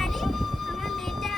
আরে আমার মেয়েটা,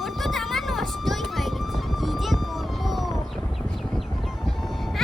ওর তো জামা নষ্টই হয়ে গেছে, কি যে করবো।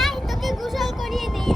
আয় তোকে গোসল করিয়ে দেই।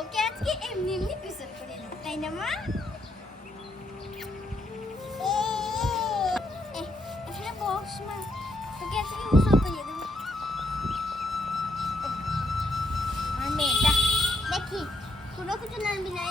ওকে আজকে এমনি এমনি গোসল করিয়ে দেব, তাই না মা? এখানে বস মা, তোকে আজকে গোসল করিয়ে দেব। আমার মেয়েটা দেখি কোনো কিছু নামবি না।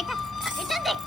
এটা এটা দেখ।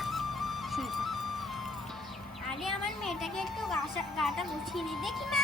আরে আমার মেয়েটাকে একটু গাটা গুছিয়ে নি দেখি মা।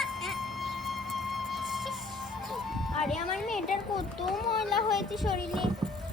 আরে আমার মেয়েটার কত ময়লা হয়েছে শরীরে।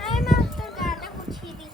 আয় মা তোর গাটা গুছিয়ে দি।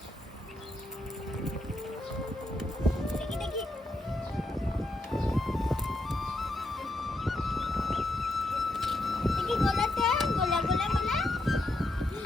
দেখি দেখি দেখি গোলাতে গোলা গোলা গোলা।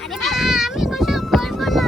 আরে মা আমি গোসল করব না।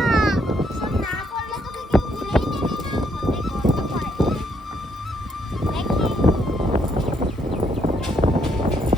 গোসল না করলে তোকে কেউ ভুলেই নেবে না, হবে গন্ধ করে। দেখি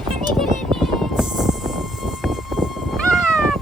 পানি ঢেলে নে।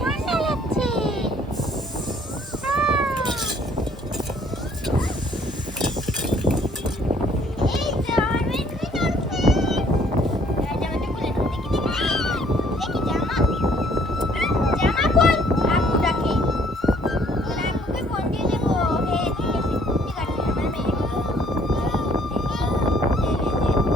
ঠান্ডা লাগছে। এই যে আমার মেয়ে তুমি চলছে। জামাটা খুলে দাও। দেখি দেখি দেখি জামা জামা খোল। আব্বু ডাকে, তোর আব্বুকে ফোন দিয়ে দেবো। হে ঠিক আছে ঠিক আছে। আমার মেয়ে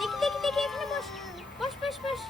দেখি দেখি দেখি এখানে বস বস বস বস।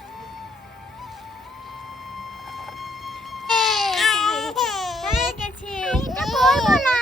হয়ে গেছে। এটা করবো না।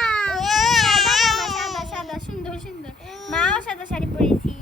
সাদা জামা, সাদা সাদা সুন্দর সুন্দর। মাও সাদা শাড়ি পরেছি।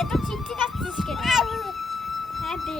এত চিকচিক আসছিস কেন? হ্যাঁ দে।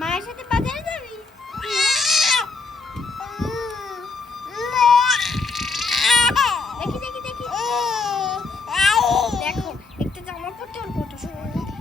মায়ের সাথে বাজারে যাবি? দেখি দেখি দেখি দেখো একটা জামা পরতে ওর কত সময় লাগে।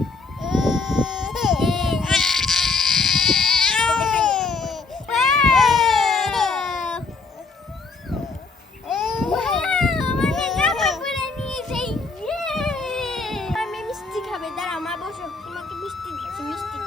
আমার মেয়ে জামা পরে নিয়েছে। আমার মেয়ে মিষ্টি খাবে, দাঁড়া মা বসো, তোমাকে মিষ্টি দিচ্ছি। মিষ্টি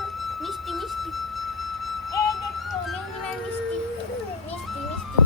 মিষ্টি মিষ্টি। এই দেখো মেহেদিমার মিষ্টি মিষ্টি মিষ্টি।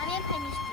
আমিও খাই মিষ্টি।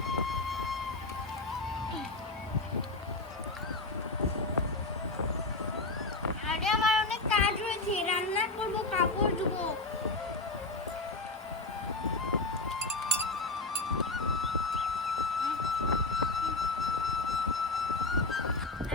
আরে আমার অনেক কাজ রয়েছে, রান্না করবো, কাপড় ধুবো।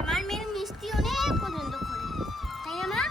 আমার মেয়ের মিষ্টি অনেক পছন্দ করে, তাই না মা?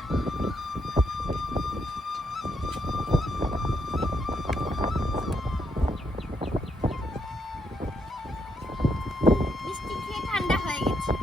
মিষ্টি খেয়ে ঠান্ডা হয়ে গেছে।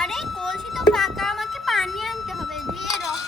আরে কলসি তো ফাঁকা, আমাকে পানি আনতে হবে। ধীরে রহ।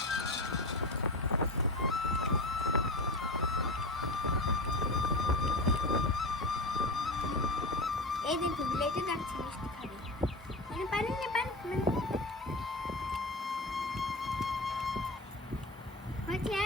এই দেখো প্লেটে রাখছি মিষ্টি খাবে। মানে পানি নে পানি হচ্ছে।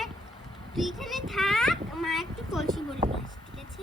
তুই এখানে থাক, মা একটু কলসি ভরে নিয়ে আসি, ঠিক আছে?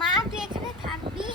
মা তুই এখানে থাকবি?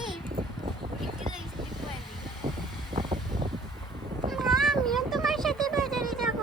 না আমিও তোমার সাথে বাজারে যাব,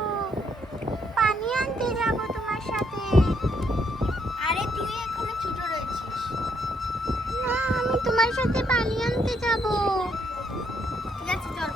পানি আনতে যাব তোমার সাথে। আরে তুই এখনো ছোট রয়েছিস। না আমি তোমার সাথে পানি আনতে যাব। ঠিক আছে চল।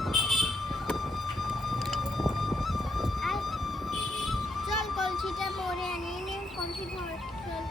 চল কলসিটা ভরে আনিয়ে নে। কলসি ভরে চল।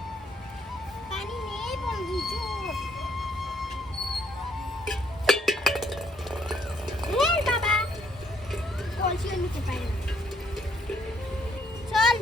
পানি নেই বন্ধু, চল। বাবা কলসিও নিতে পারি না। চল।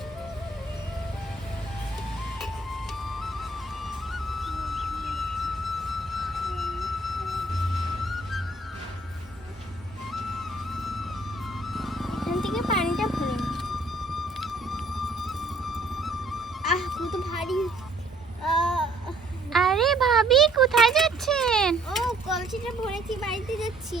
কলসিটা ভরেছি, বাড়িতে যাচ্ছি।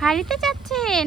বাড়িতে যাচ্ছেন?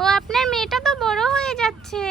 ও আপনার মেয়েটা তো বড় হয়ে যাচ্ছে।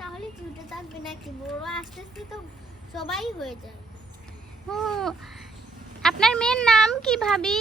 তাহলে ছোট থাকবে নাকি? বড় আস্তে আস্তে তো সবাই হয়ে যায়। ও আপনার মেয়ের নাম কি ভাবি?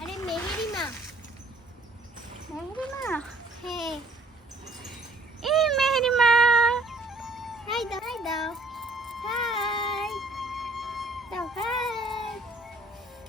আরে মেহেরিমা। মেহেরিমা? হ্যাঁ। এই মেহেরিমা, হাই দাও, হাই দাও, হাই দাও, হাই।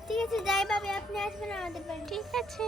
ঠিক আছে, যাই ভাবি, আপনি আসবেন আমাদের বাড়ি। ঠিক আছে।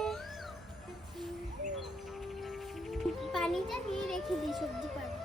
পানিটা নিয়ে রেখে দিই, সবজি পানি।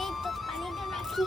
এই তো পানিটা রাখি।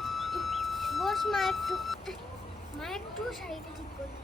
বস মা, একটু শাড়িটা ঠিক করে দিই।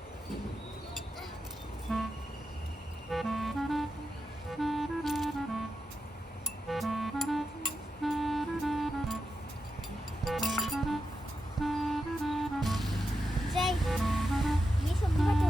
যাই, গিয়ে সবজি কাটো।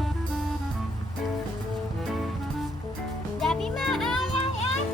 যাবি মা? আয় আয় আয়।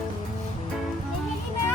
মেহেরিমা,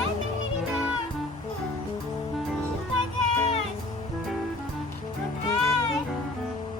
এই মেহেরিমা, কোথায় যাস? কোথায়?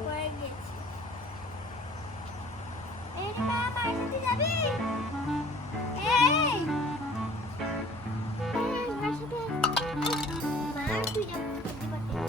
পড়ে গেছি। মেহেরিমা, মার সাথে যাবি? এই, মার সাথে আয়। মা, তুই যা, সবজি কাটতে।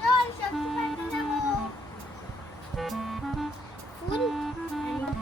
চল সবজি কাটতে যাবো। ফুল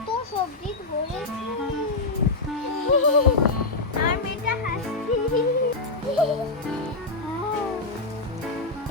তো সবজি ধরেছি। আর মেয়েটা হাসছে।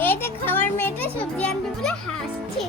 এই যে খাবার মেয়েটা সবজি আনবে বলে হাসছে।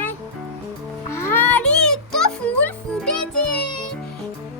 আয়। আরে তো ফুল ফুটেছে,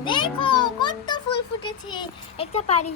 দেখো কত ফুল ফুটেছে। একটা পারি,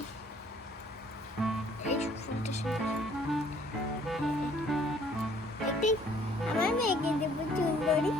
এই ফুলটা একটি আমার মেয়েকে দেবো চুনবড়ি।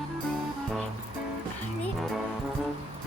আরে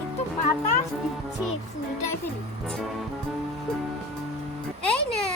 একটু বাতাস দিচ্ছে, ফুলটা ফেলে দিচ্ছে। এই না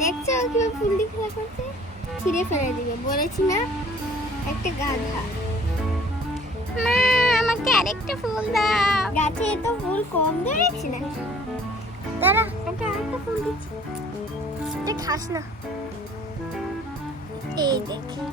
দেখছো কিভাবে ফুল দিয়ে খেলা করছে? ছিঁড়ে ফেলে দিবে, বলেছি না একটা গাধা। মা, আমাকে আরেকটা ফুল দাও। গাছে তো ফুল কম ধরেছি না। দাঁড়া, একটা আরেকটা ফুল দিচ্ছি। এটা খাস না। এই দেখি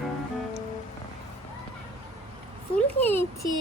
ফুল খেয়ে নিচ্ছি।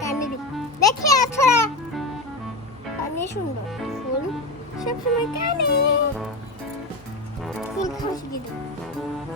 কানে দি দেখে আছড়া, কানে সুন্দর ফুল সবসময় কানে। ফুল খাওয়া শিখে দাও।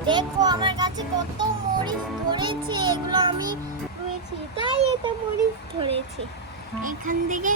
দেখো আমার কাছে কত মরিচ ধরেছে, এগুলো আমি রয়েছি তাই এত মরিচ ধরেছে। এখান থেকে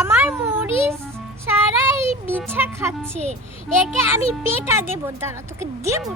আমার মরিচ সারাই বিছা খাচ্ছে। একে আমি পেটা দেবো, দাঁড়া তোকে দেবো।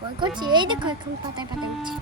ভয় করছি। এই দেখো এখন পাতায় পাতায় উঠছে।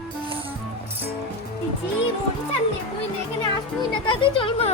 জি মরিচ আর নেবই না, এখানে আসবই না, তাতে চল মা।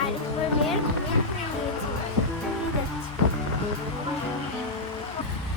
আর তোমার মেয়ের ঘুমিয়ে নিয়েছি।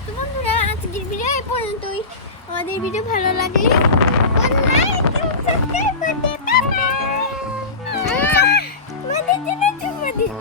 তো বন্ধুরা, আজকের ভিডিও এই পর্যন্তই। আমাদের ভিডিও ভালো লাগলে লাইক এবং সাবস্ক্রাইব করতে পারবে। আমাদের জন্য চুমা দিন।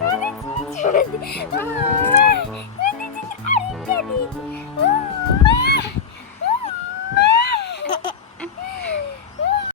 আমাদের জন্য চুমা দিন। আমাদের জন্য আরেকটা দিন।